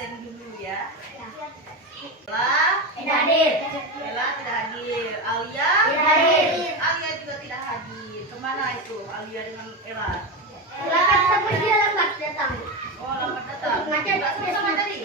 absen dulu ya. Ya. Tidak hadir. Bella tidak hadir. Alia Tidak hadir. Alia juga tidak hadir. Kemana itu Alia dengan Era? Ela kan sampai dia lambat datang. Oh, lambat datang. Macet Nggak sama tesnya. tadi.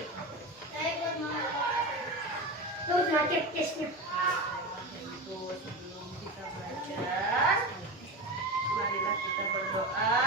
Terus macet tesnya. Itu sebelum kita belajar, marilah kita berdoa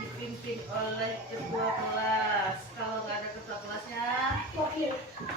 dipimpin oleh ketua kelas. Kalau nggak ada ketua kelasnya, Oke.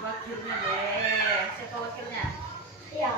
wakilnya deh. Siapa wakilnya? Ya.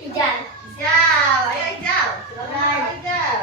Ijal. Ijal, ayo Ijal. Silakan Hai. Ijal.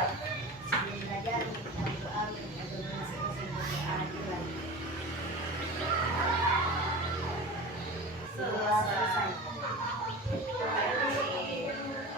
Sebelum belajar kita berdoa agar masing-masing berdoa Selesai.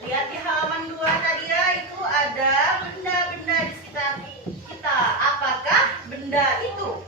Lihat di halaman 2 tadi ya, itu ada benda-benda di sekitar kita. Apakah benda itu?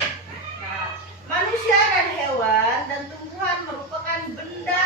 Nah, manusia dan hewan dan tumbuhan merupakan benda.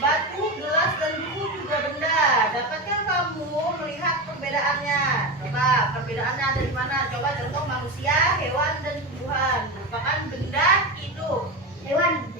Batu, gelas, dan buku juga benda. Dapatkah kamu melihat perbedaannya? Coba, perbedaannya ada di mana? Coba contoh manusia, hewan, dan tumbuhan merupakan benda hidup. Hewan.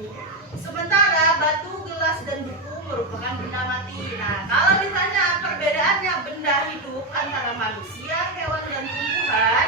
Sementara batu, gelas, dan buku merupakan benda mati. Nah, kalau ditanya perbedaannya benda hidup antara manusia, hewan, dan tumbuhan,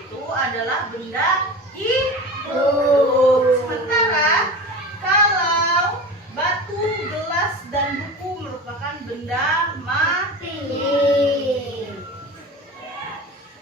itu adalah benda hidup. Sementara kalau batu, gelas, dan buku merupakan benda mati.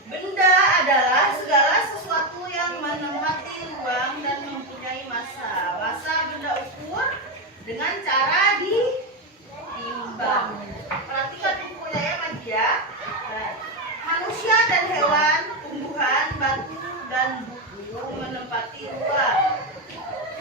Benda adalah segala sesuatu yang menempati ruang dan mempunyai massa. Massa benda ukur dengan cara ditimbang. Perhatikan bukunya ya Mas ya. Manusia dan hewan, tumbuhan, batu, dan buku menempati ruang.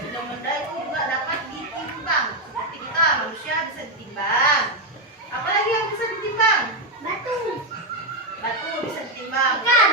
Benda-benda itu juga dapat ditimbang. Seperti kita, manusia bisa ditimbang. Apalagi yang bisa ditimbang? Batu. Batu bisa ditimbang. Ikan.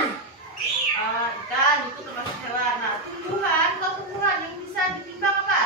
Ikan itu termasuk hewan. Nah, tumbuhan, kalau tumbuhan yang bisa ditimbang apa?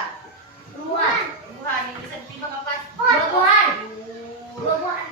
Buah. Tumbuhan yang bisa ditimbang apa? Buah-buahan. Buah- Buah-buahan.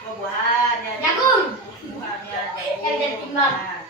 Buah-buahan ya. Jagung. Tumbuhan ya. Yang bisa ditimbang. Nah,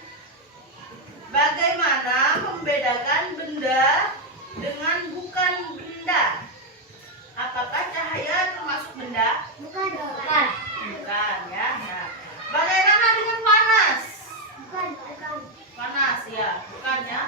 bagaimana membedakan benda dengan bukan benda? Apakah cahaya termasuk benda? Bukan. Bukan. Bukan ya. Nah, bagaimana dengan panas? Bukan. Bukan. Panas ya, bukan ya?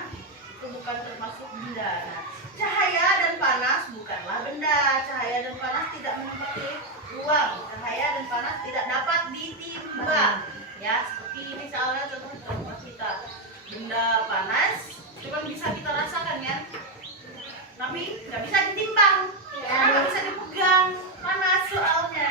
Itu bukan termasuk benda. Nah, cahaya dan panas bukanlah benda. Cahaya dan panas tidak menempati ruang. Cahaya dan panas tidak dapat ditimbang. Ya, seperti misalnya contoh kita benda panas cuma bisa kita rasakan ya, tapi nggak bisa ditimbang, karena nggak bisa dipegang, panas soalnya.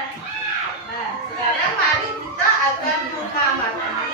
Nah, sekarang mari kita akan mengamati.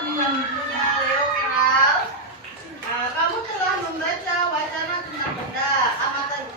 Dengan bukunya Leo Keral. Nah, kamu telah membaca wacana tentang benda.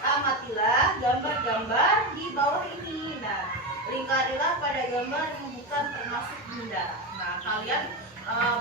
Amatilah gambar-gambar di bawah ini. Nah, lingkarilah pada gambar yang bukan termasuk benda. Nah, kalian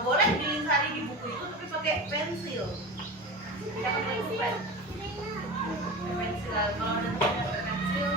boleh dilingkari di buku itu tapi pakai pensil. Jangan pakai pulpen. Pakai pensil. Kalau ada pensil,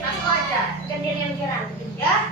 langsung aja. Ganti yang jalan. Ya,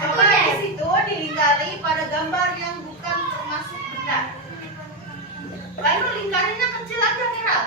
coba di situ dilingkari pada gambar yang bukan termasuk benda. Lalu lingkarinya kecil aja kira.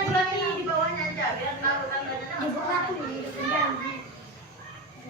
Bulannya di bawahnya aja biar tahu tandanya. Dibuka tuh di depan.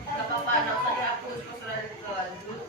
Gak apa-apa, nggak usah dihapus pas sudah lanjut.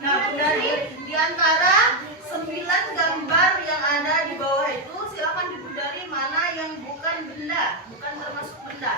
Nah, dari di antara 9 gambar yang ada di bawah itu silakan dipudari mana yang bukan benda, bukan termasuk benda.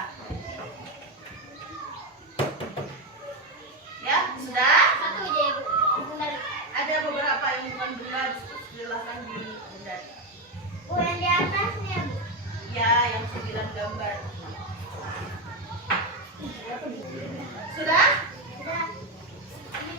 Ya, sudah? Satu aja ya, Bu. Benar. Ada beberapa yang bukan benda, silahkan dipudari. Oh, yang di atasnya, Bu. Ya, yang 9 gambar. Sudah?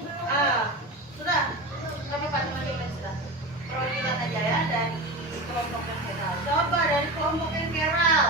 Sudah. Sudah. Kami panggilkan sudah. Perwakilan aja ya dari kelompok yang keral. Coba dari kelompok yang keral,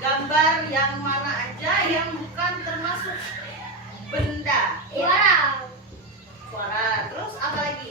gambar yang mana aja yang bukan termasuk benda? Suara. Suara. Terus apa lagi?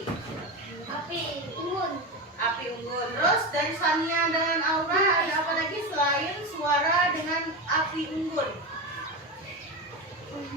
Api. Unggun. Api unggun. Terus dari Sania dan Aura ada apa lagi selain suara dengan api unggun?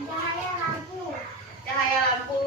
Cahaya lampu. Cahaya lampu.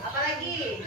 Apa lagi?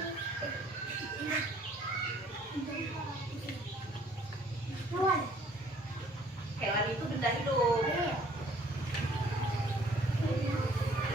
Hewan. Hewan itu benda hidup. Iya.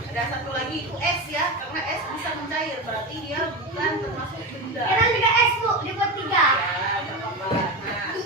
Ada satu lagi itu es ya, karena es bisa mencair, berarti dia bukan termasuk benda. Hewan juga es, Bu. Dibuat 3. Ya, nggak apa-apa. Nah,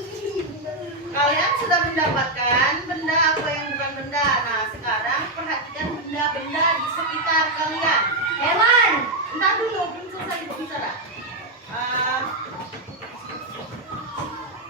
kalian sudah mendapatkan benda apa yang bukan benda. Nah, sekarang perhatikan benda-benda di sekitar kalian. Hewan. Entar dulu, belum selesai berbicara.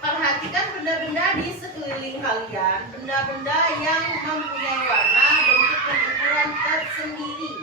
Perhatikan benda-benda di sekeliling kalian, benda-benda yang mempunyai warna, bentuk, dan ukuran tersendiri.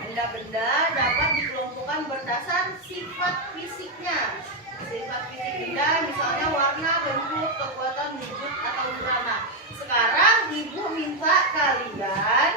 Benda-benda dapat dikelompokkan berdasar sifat fisiknya. Sifat fisik benda misalnya warna, bentuk, kekuatan, wujud, atau warna. Sekarang ibu minta kalian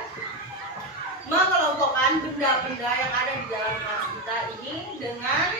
mengelompokkan benda-benda yang ada di dalam kelas kita ini dengan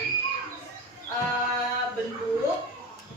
bentuk,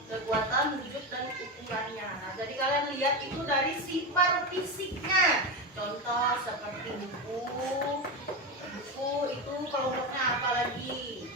kekuatan, wujud, dan ukurannya. Nah, jadi kalian lihat itu dari sifat fisiknya. Contoh seperti buku. Buku itu kelompoknya apa lagi?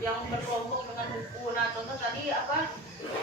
Yang berkelompok dengan buku. Nah, contoh tadi apa?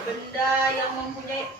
Benda yang mempunyai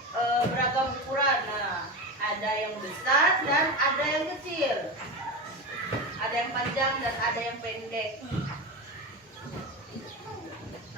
beragam ukuran. Nah, ada yang besar dan ada yang kecil. Ada yang panjang dan ada yang pendek.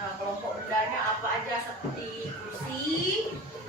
Nah, kelompok bendanya apa aja seperti kursi,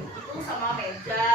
itu sama meja,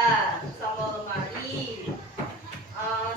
sama lemari,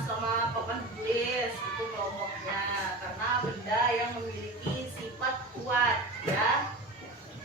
sama papan tulis, itu kelompoknya. Karena benda yang memiliki sifat kuat, ya.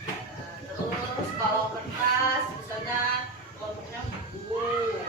Nah, terus kalau kertas, misalnya kelompoknya buku,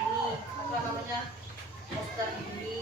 ini apa namanya, poster ini,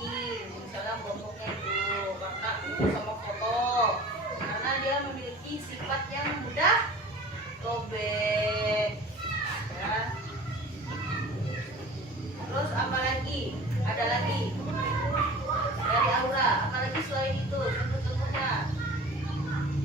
misalnya kelompoknya itu, karena itu sama foto. Karena dia memiliki sifat yang mudah robek, ya. Terus apa lagi? Ada lagi dari aura. Apa lagi selain itu? Contoh-contohnya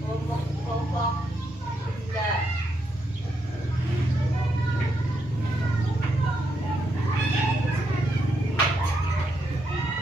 kelompok benda.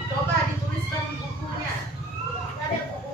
Coba dituliskan di bukunya. Ada buku.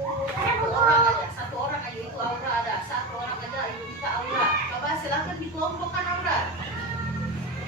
Satu orang aja itu aura ada. Satu orang aja itu bisa aura. Coba silahkan dikelompokkan aura.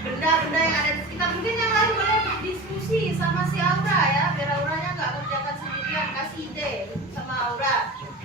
Benda-benda yang ada di sekitar. Mungkin yang lain boleh diskusi sama si aura ya, biar auranya nggak kerjakan sendirian. Kasih ide sama aura.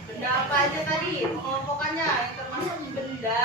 Benda apa aja tadi pengelompokannya, yang termasuk benda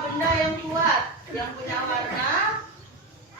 benda yang kuat, yang punya warna,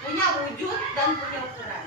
punya wujud, dan punya ukuran.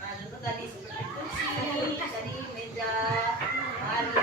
Nah, itu tadi seperti kursi, tadi meja, lemari,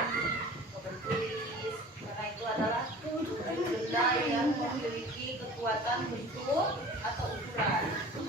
papan tulis. Karena itu adalah benda yang memiliki kekuatan bentuk atau ukuran.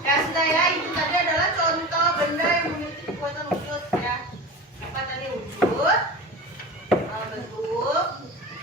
Ya sudah ya, itu tadi adalah contoh benda yang memiliki kekuatan wujud ya. Apa tadi wujud, bentuk,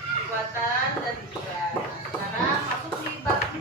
kekuatan, dan ukuran. Sekarang masuk di bab 4.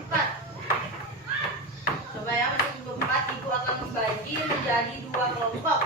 Coba ya, masuk di bab 4, ibu akan membagi menjadi 2 kelompok.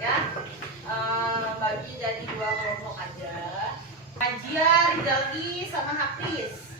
Ya, bagi jadi 2 kelompok aja. Najia, Rizalki, sama Hafiz.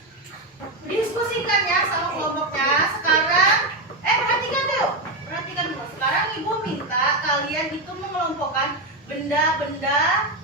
Diskusikan ya sama kelompoknya. Sekarang, perhatikan dulu. Perhatikan dulu. Sekarang ibu minta kalian itu mengelompokkan benda-benda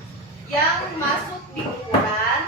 yang masuk di ukuran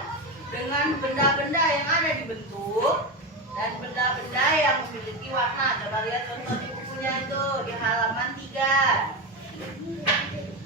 dengan benda-benda yang ada di bentuk dan benda-benda yang memiliki warna. Coba lihat contoh di bukunya itu di halaman 3.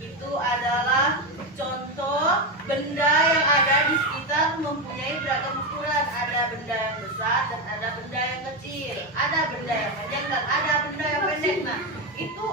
Itu adalah contoh benda yang ada di sekitar mempunyai beragam ukuran. Ada benda yang besar dan ada benda yang kecil. Ada benda yang panjang dan ada benda yang pendek. Nah, itu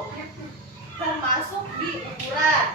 termasuk di ukuran.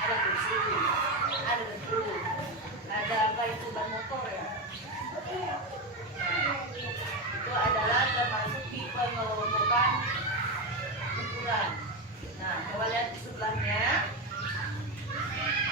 Ada kursi, ada buku, ada apa itu ban motor ya. Itu adalah termasuk di pengelompokan ukuran. Nah, coba lihat di sebelahnya.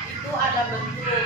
Itu ada bentuk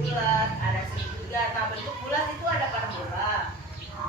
bulat, ada segitiga. Nah, bentuk bulat itu ada parabola.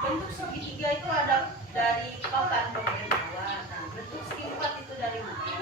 Bentuk segitiga itu ada dari papan pemberitahuan. Nah, bentuk segi empat itu dari buku.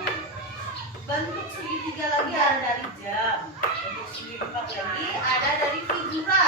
Bentuk segitiga lagi ada dari jam. Bentuk segi empat lagi ada dari figura.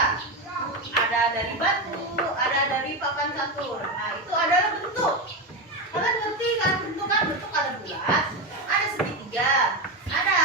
Ada dari batu, ada dari papan catur. Nah, itu adalah bentuk. Kalian ngerti kan bentuk? Kan bentuk ada bulat, ada segitiga, ada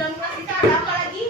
dalam kelas kita ada apa lagi?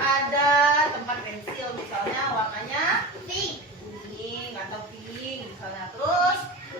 Ada tempat pensil, misalnya warnanya kuning atau pink misalnya. Terus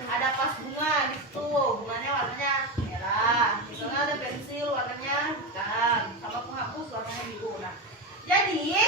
ada vas bunga di situ, bunganya warnanya merah. Misalnya ada pensil warnanya hitam, sama penghapus warnanya biru. Nah, jadi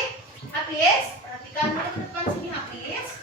Hafiz, perhatikan dulu ke depan sini Hafiz.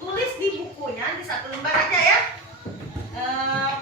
Tulis di bukunya di satu lembar aja ya.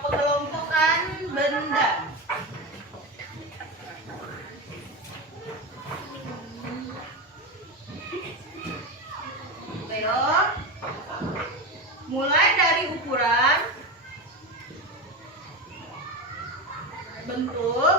Pengelompokan benda. Ayo. Mulai dari ukuran, bentuk,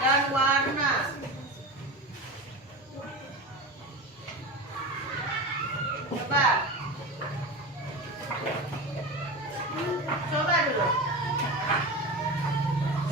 dan warna. Coba dulu.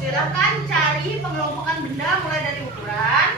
Silakan cari pengelompokan benda mulai dari ukuran,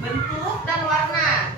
bentuk, dan warna.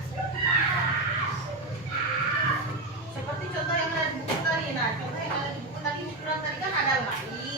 Seperti contoh yang ada di buku tadi. Nah, contoh yang ada di buku tadi, ukuran tadi kan ada lemari,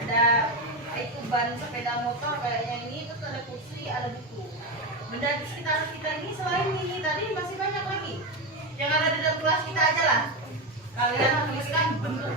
ada itu ban sepeda motor kayaknya ini, terus ada kursi, ada buku. Benda di sekitar kita ini selain ini tadi masih banyak lagi. Yang ada di dalam kelas kita aja lah. Kalian tuliskan bentuk.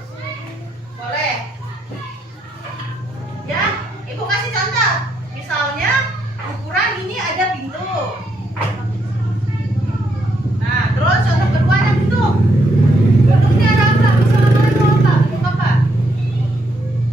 Boleh? Ya, Ibu kasih contoh. Misalnya ukuran ini ada pintu. Nah, terus contoh kedua ada bentuk. Bentuknya ada apa? Misalnya kalian mau apa? Bentuk apa?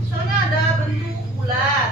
Misalnya ada bentuk bulat,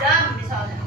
jam misalnya.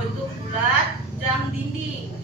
Bentuk bulat, jam dinding.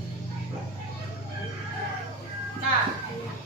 Nah,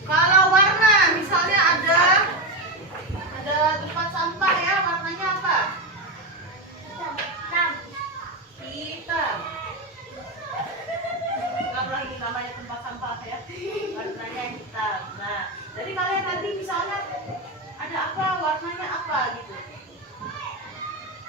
kalau warna misalnya ada tempat sampah ya, warnanya apa? Hitam. Kalau ini namanya tempat sampah ya, warnanya hitam. Nah, jadi kalian nanti misalnya ada apa, warnanya apa gitu.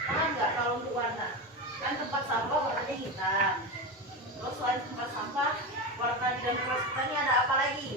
Paham nggak kalau untuk warna? Kan tempat sampah warnanya hitam. Terus selain tempat sampah, warna di dalam kelas kita ini ada apa lagi?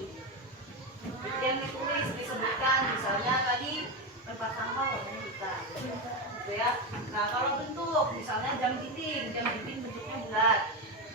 Yang ditulis disebutkan, misalnya tadi tempat sampah warnanya hitam, gitu ya. Nah, kalau bentuk, misalnya jam dinding bentuknya bulat,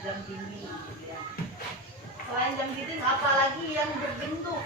jam dinding, gitu ya. Selain jam dinding, apa lagi yang berbentuk?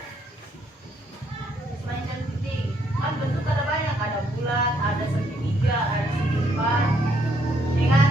Selain jam dinding, kan bentuk ada banyak, ada bulat, ada segitiga, ada segi empat, ya kan?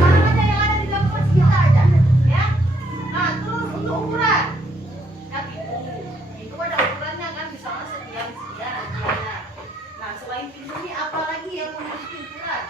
Mana yang ada di dalam kelas kita aja, ya. Nah, terus untuk ukuran, kan itu ada ukurannya kan, misalnya sekian. Nah, selain pintu ini apa lagi yang memiliki ukuran?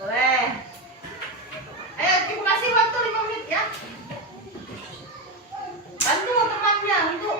Boleh. Ayo, Ibu kasih waktu 5 menit ya. Bantu temannya untuk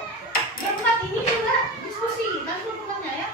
tempat ini juga diskusi, bantu temannya ya.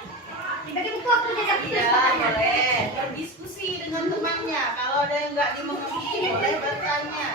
Dibagi buku waktu jajak. Iya, boleh. Berdiskusi dengan temannya. Kalau ada yang nggak dimengerti, boleh bertanya.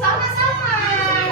Sama-sama.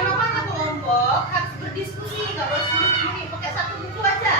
Namanya kelompok harus berdiskusi, nggak boleh sendiri. Pakai satu buku aja.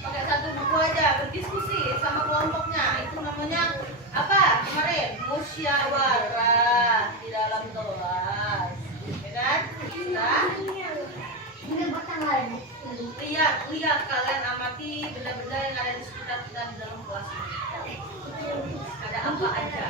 Pakai satu buku aja, berdiskusi sama kelompoknya. Itu namanya apa kemarin? Musyawarah di dalam kelas. Ya kan? Nah, lihat kalian amati benda-benda yang ada di sekitar kita di dalam kelas ini. Ada apa aja?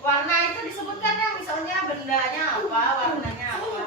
Warna itu disebutkan ya, misalnya bendanya apa, warnanya apa.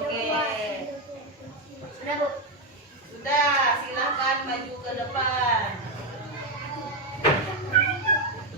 Oke. Sudah, Bu? Sudah, silahkan maju ke depan.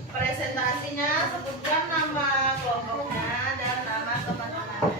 Presentasinya sebutkan nama kelompoknya dan nama teman-temannya.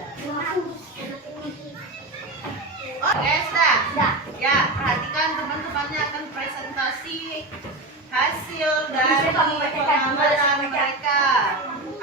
Oke, sudah. Ya, perhatikan teman-temannya akan presentasi hasil dari pengamatan mereka.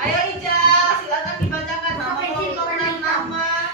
Ayo Ijal, silakan dibacakan nama kelompok dan nama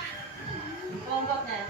kelompoknya.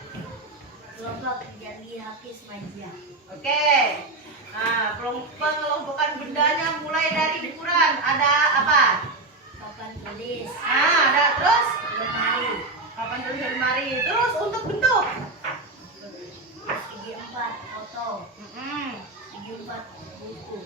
Kelompok jadi Hafiz Majia. Oke. Nah, pengelompokan bendanya mulai dari ukuran. Ada apa? Papan tulis. Nah, ada terus Lemari. papan tulis lemari. Terus untuk bentuk. Segi 4 foto. Mm-mm. Segi 4 buku.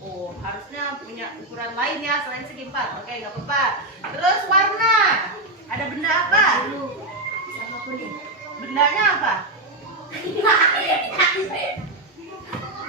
Oh, harusnya punya ukuran lain ya selain segi 4. Oke, nggak apa-apa. Terus warna, ada benda apa? Biru sama kuning. Bendanya apa?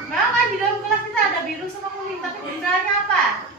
Memang kan di dalam kelas kita ada biru sama kuning, tapi bendanya apa?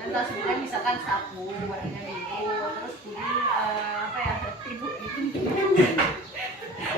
Dan kita sebutkan misalkan sapu warnanya biru, terus kuning apa ya? Ibu itu.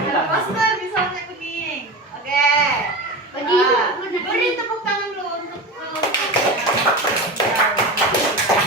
Ada poster misalnya kuning. Oke. Beri tepuk tangan dulu untuk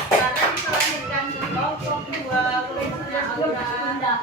karena diselanjutkan ke kelompok 2 kelompoknya Aura.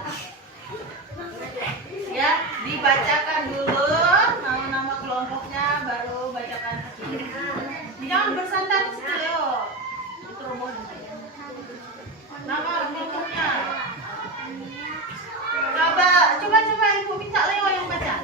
Ya, dibacakan dulu nama-nama kelompoknya, baru bacakan. Jangan bersantai di situ, Leo. Itu rumus. Nama kelompoknya. Coba Ibu minta Leo yang baca.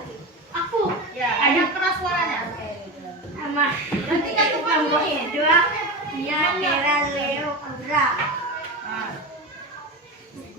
Aku. Ya, yang keras suaranya. Sama. Nanti kan Kelompok kedua. Dia Kera, Leo, Aura. Nah.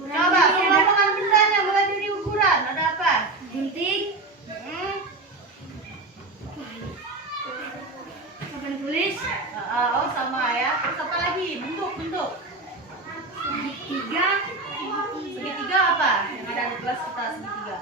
Coba kelompokkan bendanya mulai dari ukuran. Ada apa? Gunting. Papan tulis. Oh sama ya. Terus apa lagi? Bentuk. Segitiga. Segitiga apa? Yang ada di kelas kita segitiga.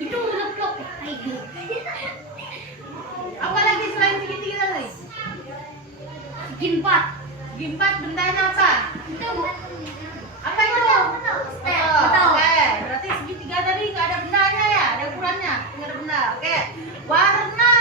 Itu ngeplok. Apa lagi selain segitiga tadi? Segi 4. Segi 4 bendanya apa? Itu Apa itu? Betul. Oke, berarti segitiga tadi nggak ada bendanya ya? Ada ukurannya? Nggak ada benda. Oke. Warna.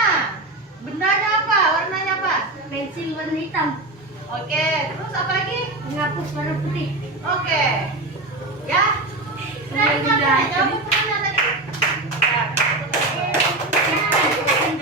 Bendanya apa? Warnanya apa? pensil warna hitam. Oke. Terus apa lagi? Penghapus warna putih. Oke. Ya. Nah, ini apa? Jawab ukurannya tadi. Ya.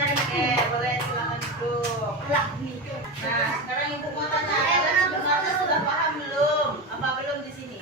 Oke, boleh silakan duduk. Nah, sekarang Ibu mau tanya, kalian sebenarnya sudah paham belum? Apa belum di sini?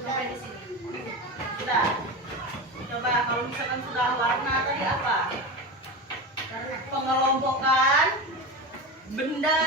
Sampai di sini. Sudah. Coba kalau misalkan sudah warna tadi apa? Pengelompokan benda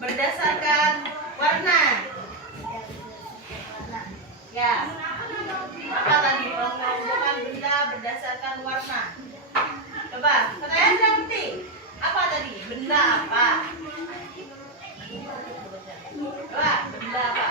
berdasarkan warna. Ya. Apa tadi pengelompokan benda berdasarkan warna? Coba, pertanyaan yang penting. Apa tadi? Benda apa? Coba, benda apa?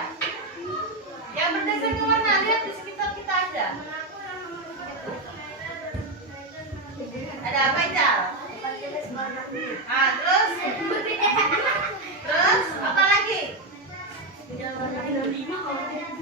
Yang berdasarkan warna, lihat di sekitar kita ada. Ada apa, Ical? Ah, terus apa lagi?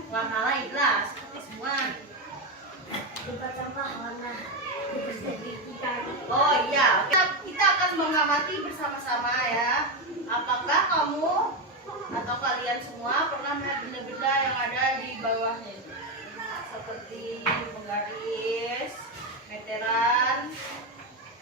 Warna lain lah, seperti semua. Oh iya, kita akan mengamati bersama-sama ya. Apakah kamu atau kalian semua pernah melihat benda-benda yang ada di bawahnya itu? Seperti penggaris, meteran.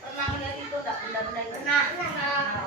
Pernah melihat itu enggak? Benda-benda itu? Pernah.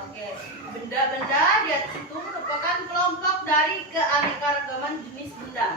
Oke. Benda-benda di atas itu merupakan kelompok dari keanekaragaman jenis benda.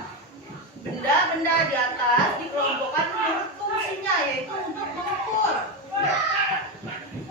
Benda-benda di atas dikelompokkan menurut fungsinya, yaitu untuk mengukur.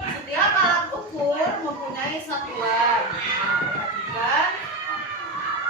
Setiap alat ukur mempunyai satuan. Perhatikan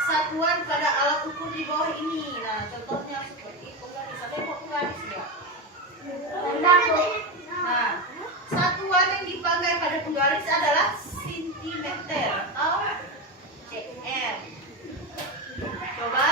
satuan pada alat ukur di bawah ini. Nah, contohnya seperti penggaris. Ada yang mau penggaris ya? Nah, satuan yang dipakai pada penggaris adalah sentimeter atau cm. Coba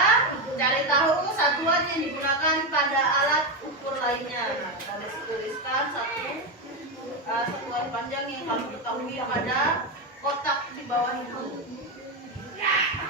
cari tahu satuan yang digunakan pada alat ukur lainnya. Nah, kita tuliskan satuan panjang yang kamu ketahui pada kotak di bawah itu.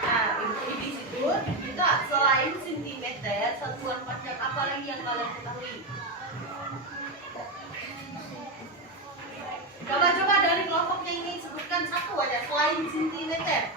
Nah, di situ kita selain sentimeter, satuan panjang apa lagi yang kalian ketahui? Coba dari kelompok yang ini sebutkan satu aja selain sentimeter.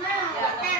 Ya,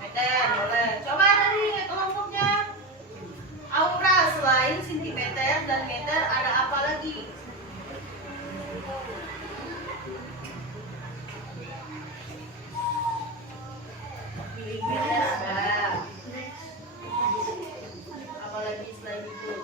meter boleh. Coba dari kelompoknya Aura, selain sentimeter dan meter ada apa lagi? Milimeter ada. Apa lagi selain itu?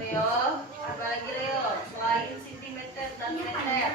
Leo, apa lagi Leo? Selain sentimeter dan meter.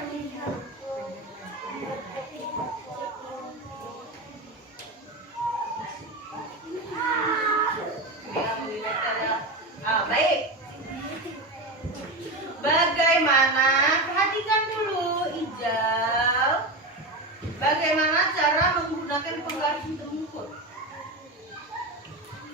Bagaimana cara menggunakan penggaris untuk mengukur?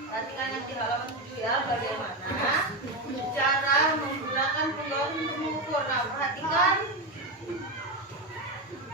Perhatikan yang di halaman 7 ya, bagaimana cara menggunakan penggaris untuk mengukur. Nah, perhatikan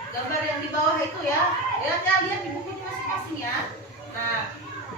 gambar yang di bawah itu ya. Lihat di buku masing-masing ya. Nah,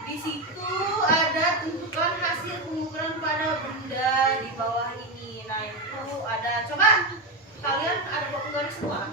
di situ ada tentukan hasil pengukuran pada benda di bawah ini. Nah, itu ada, coba kalian ada bawa penggaris semua?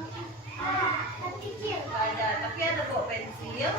Nggak ada, tapi ada bawa pensil,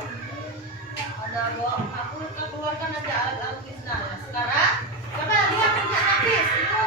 ada bawa, aku keluarkan ada alat-alat tulisnya. Nah, sekarang coba lihat punya Hafiz itu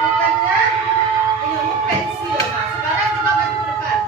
bukannya ini pensil. Nah, sekarang coba maju ke depan.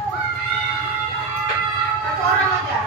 Satu orang aja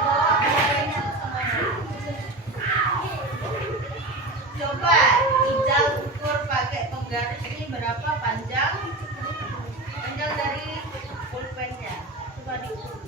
bawa pensil semuanya. Coba Ijal ukur pakai penggaris ini berapa panjang dari pulpennya. Coba diukur.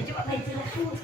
Coba pensil aku.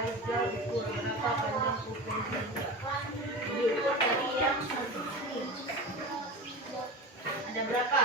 Ijal ukur berapa panjang pulpennya. Diukur dari yang ini. Ada berapa?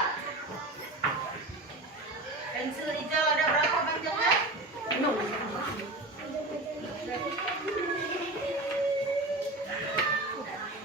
Pensil Ijal ada berapa panjangnya?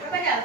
Berapa jam?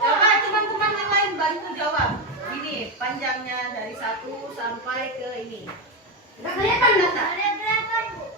Coba teman-teman yang lain bantu jawab. Ini panjangnya dari 1 sampai ke ini. Nggak kelihatan data?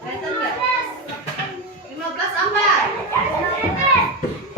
Kelihatan nggak? 15 apa?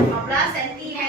15 cm.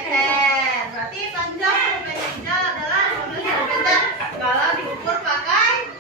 Berarti panjang pulpen Ijal adalah 15 cm kalau diukur pakai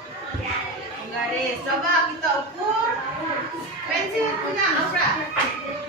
penggaris. Coba kita ukur pensil punya Aura.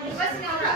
Coba sini Aura.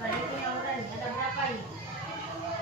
Nah, ini punya Aura ini ada berapa ini?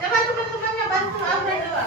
Coba teman-temannya bantu Aura coba.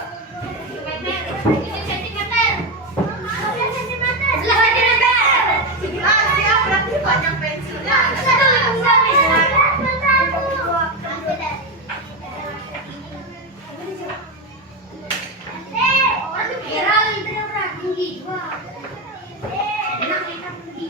Siap, berarti panjang pensilnya.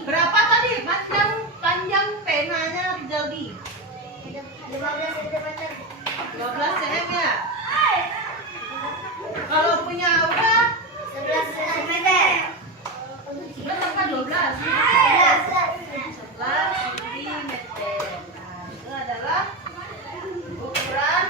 Berapa tadi panjang penanya Rizaldi? 12 cm ya? Kalau punya Aura 11 cm. 11 apa 12? 11 cm. Nah, itu adalah ukuran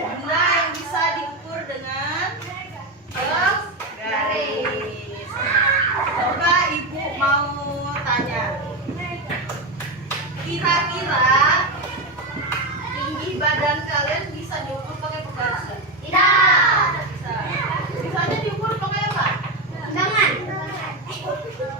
benda yang bisa diukur dengan garis. Coba ibu mau tanya, kira-kira tinggi badan kalian bisa diukur pakai penggaris nggak? Tidak. Bisa. Bisanya diukur pakai apa? Tangan.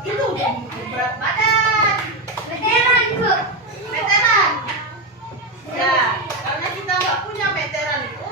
Itu udah diukur berat badan. Veteran, Bu. Meteran. Ya, karena kita nggak punya meteran itu,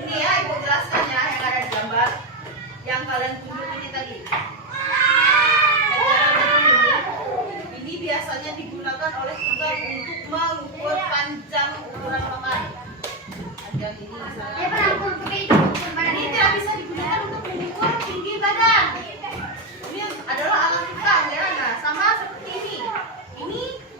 ini ya ibu jelaskan ya yang ada di gambar yang kalian tunjuk ini tadi. Ini biasanya digunakan oleh tukang untuk mengukur panjang ukuran lemari.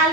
Oh,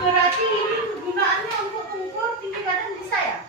berarti ini kegunaannya untuk mengukur tinggi badan bisa ya?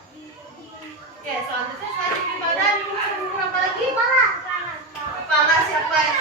Oke, selanjutnya selain tinggi badan, ini bisa mengukur apa lagi? Kepala siapa yang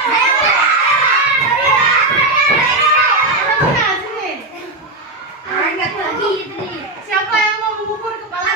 siapa yang mau mengukur kepala?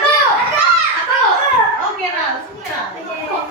Oke, Ral, sini Ral.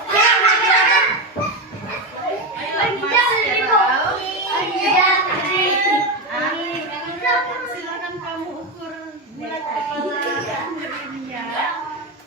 Ayo, Mas Ral. Silakan kamu ukur bulat kepala ini ya.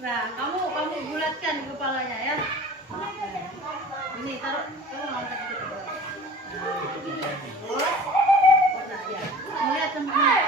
Nah, kamu bulatkan kepalanya ya. Ini taruh, kamu angkat itu ke bawah. Nah, ya. Melihat teman-teman.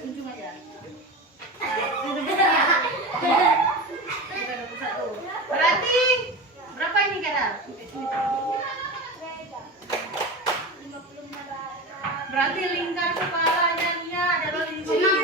Ujung aja. Berarti berapa ini kadar? Berarti lingkar kepalanya dia adalah 5 cm.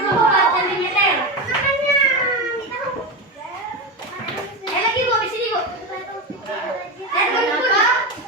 Ternyata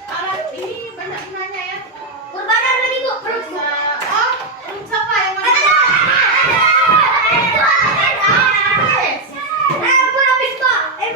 alat ini banyak gunanya ya. Oh, siapa yang mana?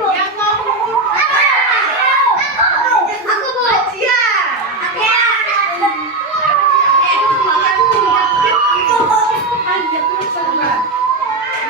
Yang mau mengukur Acia.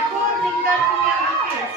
Ukur lingkar punya Hafiz.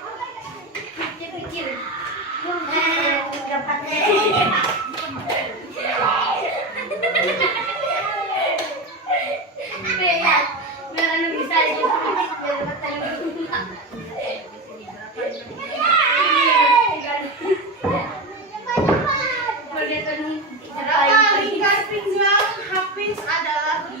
Berapa lingkar pinggang Hafiz adalah 57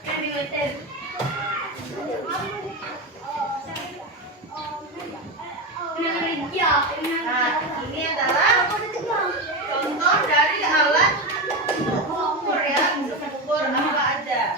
mm. Nah, ini adalah contoh dari alat untuk mengukur ya, untuk mengukur apa aja.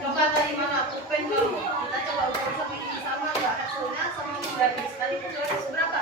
Coba tadi mana pulpen kamu? Kita coba ukur sama ini sama nggak hasilnya sama garis. Tadi garis berapa?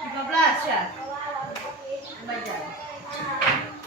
15 ya. Coba aja.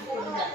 Ukur enggak?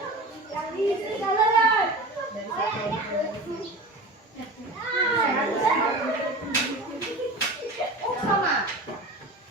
Oh sama.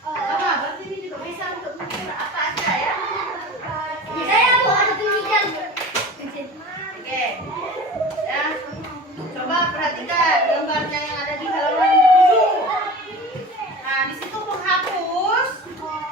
Sama, berarti ini juga bisa untuk mengukur apa aja ya. Oke. Ya. Coba perhatikan gambarnya yang ada di halaman 7. Nah, di situ penghapus.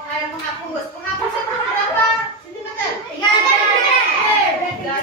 Ada penghapus. Penghapus itu berapa sentimeter? 3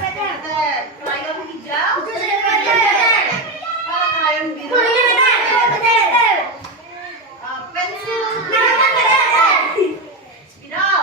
sentimeter. Krayon hijau. Kalau krayon biru. Pensil. Spidol.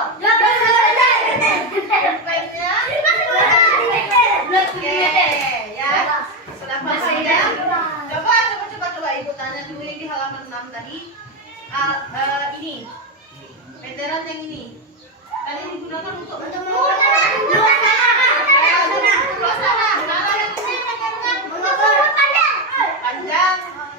Pulpennya. Oke, ya. Sudah paham ya? Coba ibu tanya dulu yang di halaman 6 tadi. Ini meteran yang ini tadi digunakan untuk panjang,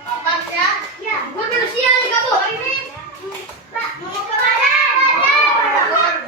papat ya.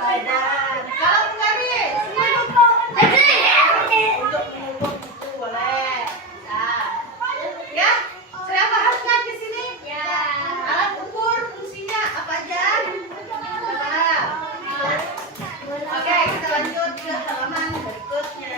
Badan. Kalau menggaris untuk mengukur itu boleh. Nah, ya, sudah paham kan di sini? Alat ukur fungsinya apa aja? Sudah paham? Oke, kita lanjut ke halaman berikutnya.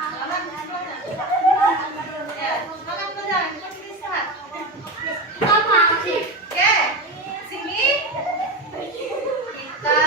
Halaman berikutnya. Ya, makan pedang, kita istirahat. Oke, sini kita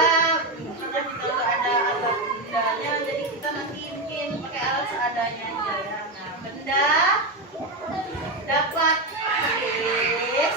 karena kita nggak ada alat bendanya, jadi kita nanti mungkin pakai alat seadanya aja ya. Nah, benda dapat tulis.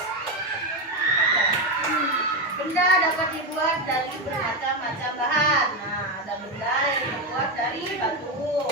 Benda dapat dibuat dari bermacam-macam bahan. Nah, ada benda yang dibuat dari batu,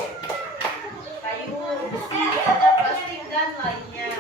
kayu, besi, kaca, plastik, dan lainnya.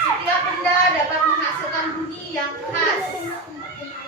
Setiap benda dapat menghasilkan bunyi yang khas.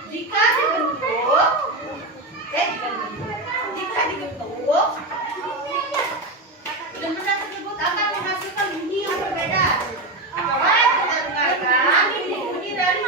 Jika dibentuk, benda tersebut akan menghasilkan bunyi yang berbeda. Coba kita dengarkan bunyi dari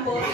tambori.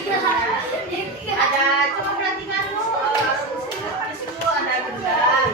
Ada, coba perhatikan dulu. Dulu ada gendang,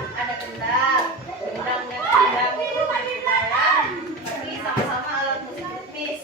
gendang itu berbeda ya. Berarti sama-sama alat musik ritmis.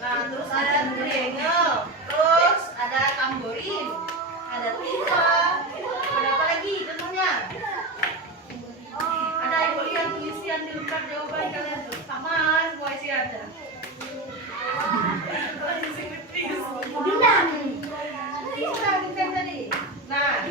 Nah, terus ada triangle, terus ada tamborin, ada tuba, ada apa lagi tentunya? Ada ibu yang isian di lembar jawaban kalian tuh sama semua isiannya. Nah,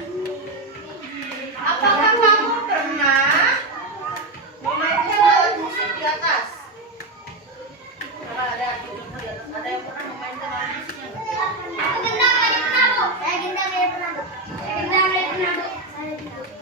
apakah kamu pernah memainkan alat musik di atas? Coba ada yang pernah memainkan alat musiknya nggak?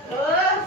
Terus,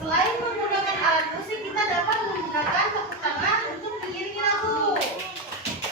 selain menggunakan alat musik, kita dapat menggunakan tepuk tangan untuk mengiringi lagu.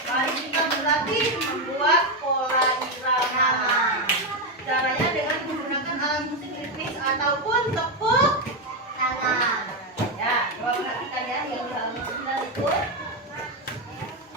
Mari kita berlatih membuat pola irama. Caranya dengan menggunakan alat musik ritmis ataupun tepuk tangan. Ya, coba perhatikan ya yang di halaman 9 itu.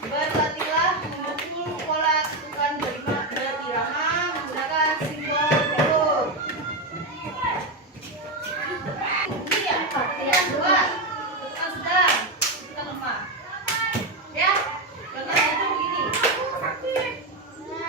Berlatihlah memukul pola ketukan berirama menggunakan simbol huruf. Ini ya, yang dua, ketukan sedang, ketukan lemah. Ya, contohnya itu begini.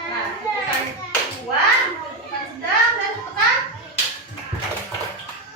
Nah, ketukan dua, ketukan sedang, dan ketukan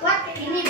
Kuat ini.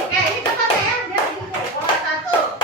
Oke, ini contohnya ya. Dia pola satu.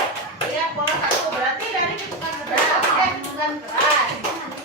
Dia pola satu berarti dari ketukan sedang, ketukan keras.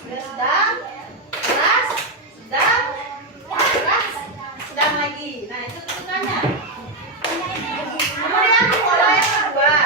Dia sedang, keras, sedang, keras, sedang lagi. Nah, itu ketukannya. Kemudian pola yang kedua,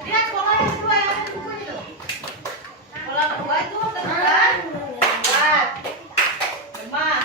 lihat pola yang kedua yang ada di buku itu. Pola kedua itu ketukan kuat, lemah,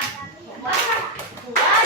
kuat,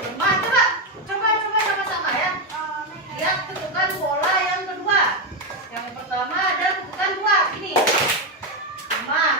lemah. Coba sama-sama ya. Lihat ketukan pola yang kedua. Yang pertama ada ketukan dua, ini. Lemah.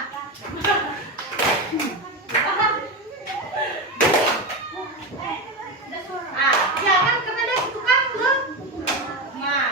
Ah, iya kan karena dia ketukan lemah.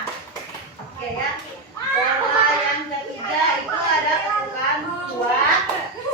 Oke ya. Pola yang ketiga itu ada ketukan kuat,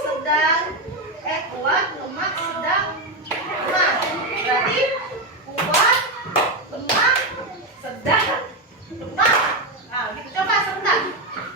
sedang, kuat, lemah, sedang, lemah. Berarti kuat, lemah, sedang, lemah. Nah, gitu coba sebentar.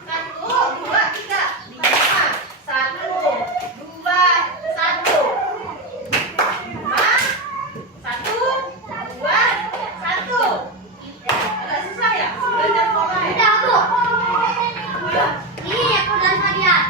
1, 2, 3, 5. 1, 2, 1. 5, 1, 2, 1. Agak susah ya belajar pola ya. Udah, Bu. Coba Ini aku dan kalian.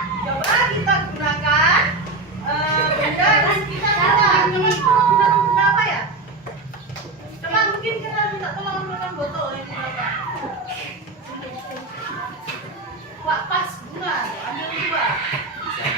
kita gunakan benda di sekitar kita. Coba benda apa ya? Coba mungkin kita minta tolong gunakan botol yang berapa? Wah, pas bunga, ambil dua.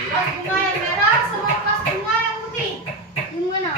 Pas bunga yang merah sama pas bunga yang putih. Gimana?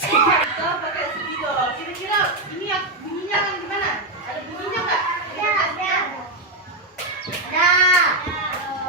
Kita pakai spidol. Kira-kira ini yang bunyinya kan gimana? Ada bunyinya nggak? Ada.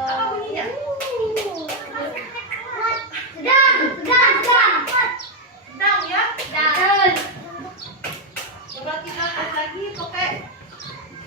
Apa bunyinya? Sedang. Sedang ya. Betul. Coba kita tes lagi pakai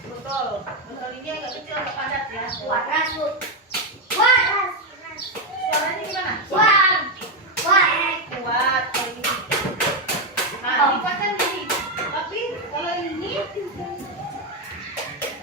botol. Botol ini agak kecil, agak padat ya. Waras, Bu. Waras. Suaranya gimana? Kuat. Kuat. Kalau ini. Nah, ini kuatkan gini. Tapi kalau ini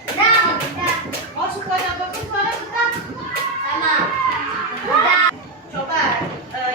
Sedang. mau supaya apapun suara kita. Sama. Sedang. Coba,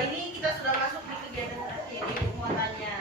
ini kita sudah masuk di kegiatan terakhir, ini muatannya.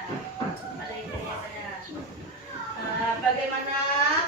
Ada ini muatannya. Bagaimana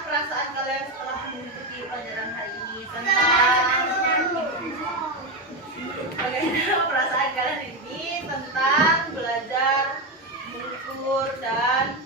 perasaan kalian setelah mengikuti pelajaran hari ini bagaimana perasaan kalian ini tentang belajar mengukur dan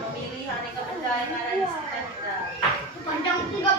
memilih aneka benda yang ada di sekitar kita? Panjang juga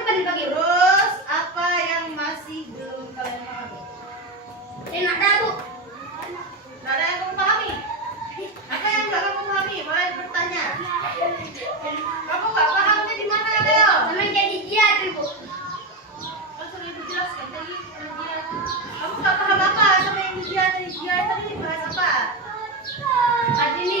ini.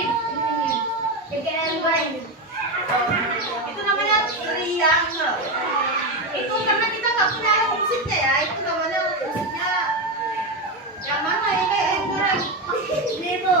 Jajanan goreng. Itu namanya triangle. Itu karena kita nggak punya alat musiknya ya. Itu namanya alat musiknya yang mana ya kayak ayam goreng? Nih bu,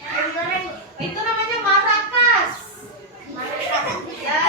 ayam goreng. Itu namanya maracas. Ya,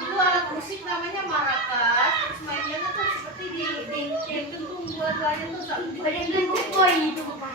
itu alat musik namanya maracas. Terus mainnya tuh seperti digenggam dua-duanya tuh sampai. Ada bentuk boy itu apa?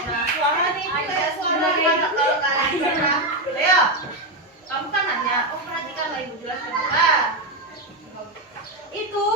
Nah, suaranya itu kayak suara anak kalau kalian pernah. Ayo, kamu kan nanya, oh perhatikan lah ibu jelaskan apa. Itu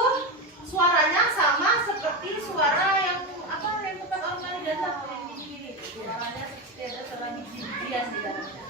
suaranya sama seperti suara yang apa yang tempat orang kali datang yang gini-gini. Suaranya seperti ada suara bijian di dalamnya.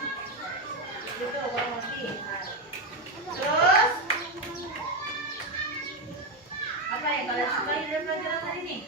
Itu orang ngerti. Terus apa yang kalian sukai dari pelajaran hari ini?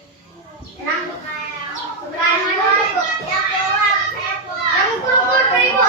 Rambut kayak berani bu. Ya pulang, saya pulang. Kamu kurung-kurung ibu.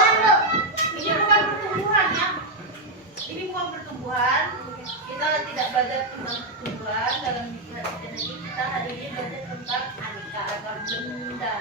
Ini bukan pertumbuhan ya. Ini bukan pertumbuhan. Kita tidak belajar tentang pertumbuhan dalam energi kita hari ini belajar tentang aneka ragam benda.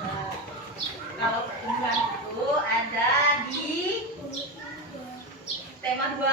Nah, kalau pertumbuhan itu ada di tema 2.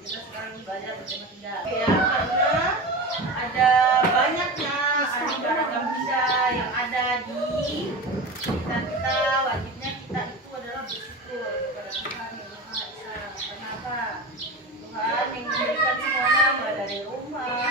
Kita sekarang belajar tema 3. Ya, karena ada banyaknya aneka ragam benda yang ada di sekitar kita, wajibnya kita itu adalah bersyukur kepada Tuhan yang Maha Esa. Kenapa? Tuhan yang memberikan semuanya, mulai dari rumah,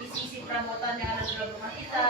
isi-isi perabotan yang ada di dalam rumah kita.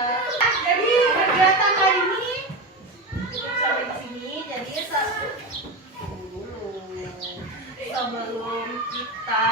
Jadi kegiatan hari ini cukup sampai di sini. Jadi sebelum kita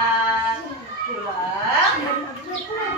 pulang,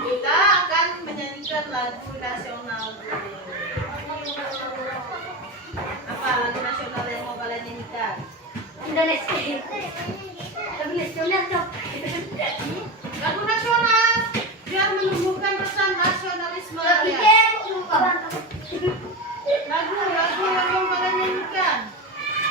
kita akan menyanyikan lagu nasional dulu. Apa lagu nasional yang mau kalian nyanyikan? Indonesia. Lagu nasional dong. Lagu nasional biar menumbuhkan pesan nasionalisme Lagu ya. lupa. Lagu yang mau kalian nyanyikan.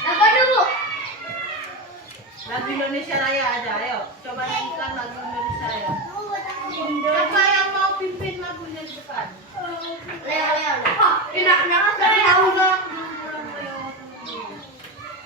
Lagu dulu. Lagu Indonesia Raya aja, ayo coba nyanyikan lagu Indonesia Raya. Siapa yang mau pimpin lagunya di depan? Leo. Oh, enak-enak sekali tahu dong.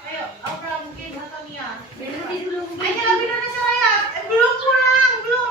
Ayo, Aura mungkin atau Nia. Dulu. Ayo lagu Indonesia Raya. Belum pulang, belum.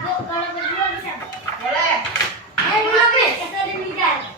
Bu, kalau berdua bisa. Boleh. Ayo dulu, Miss. Kita ada Midan.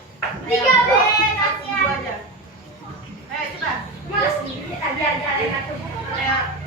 Tiga, Bu. Dua aja. Ayo coba. Mas, tadi ada satu. Kayak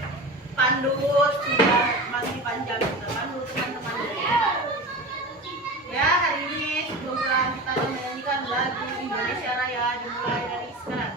pandut sudah masih panjang kita pandut teman-teman. Ya hari ini sebelum pulang kita akan menyanyikan lagu Indonesia Raya dimulai dari sekarang.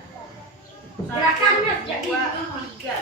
Gerakannya 1, jadi 2, 3,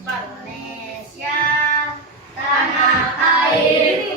4. Indonesia tanah air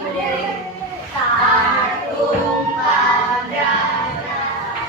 tumpah darah.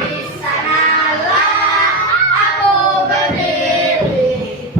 Di sanalah aku berdiri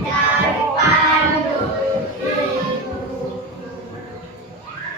dari pandut ibuku.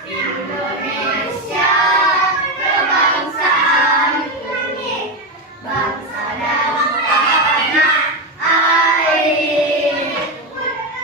Indonesia kebangsaanku, bangsa dan tanah air.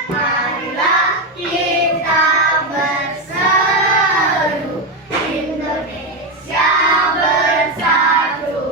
Marilah kita berseru, Indonesia bersatu.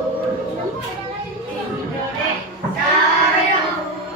Indonesia raya,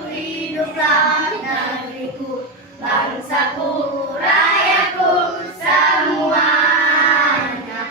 hiduplah negeriku, bangsaku, rayaku semuanya.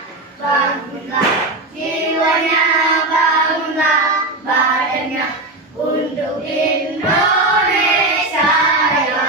Bangunlah jiwanya, bangunlah badannya untuk Indonesia Raya.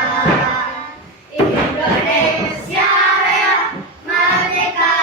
Indonesia Raya, merdeka,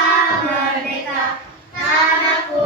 merdeka, tanahku,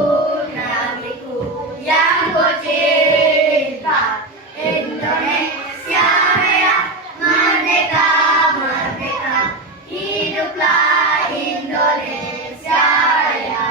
negeriku yang ku cinta. Indonesia Raya, merdeka, merdeka, hiduplah Indonesia Raya.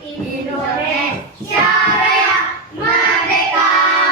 Indonesia Raya, merdeka,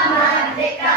merdeka,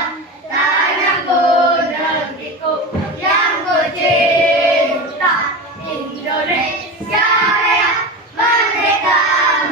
tanahku, negeriku yang ku cinta. Indonesia Raya, merdeka,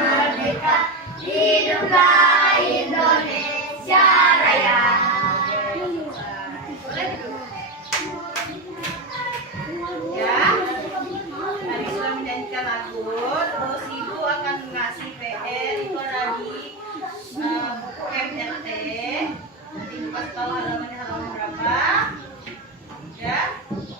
merdeka, hiduplah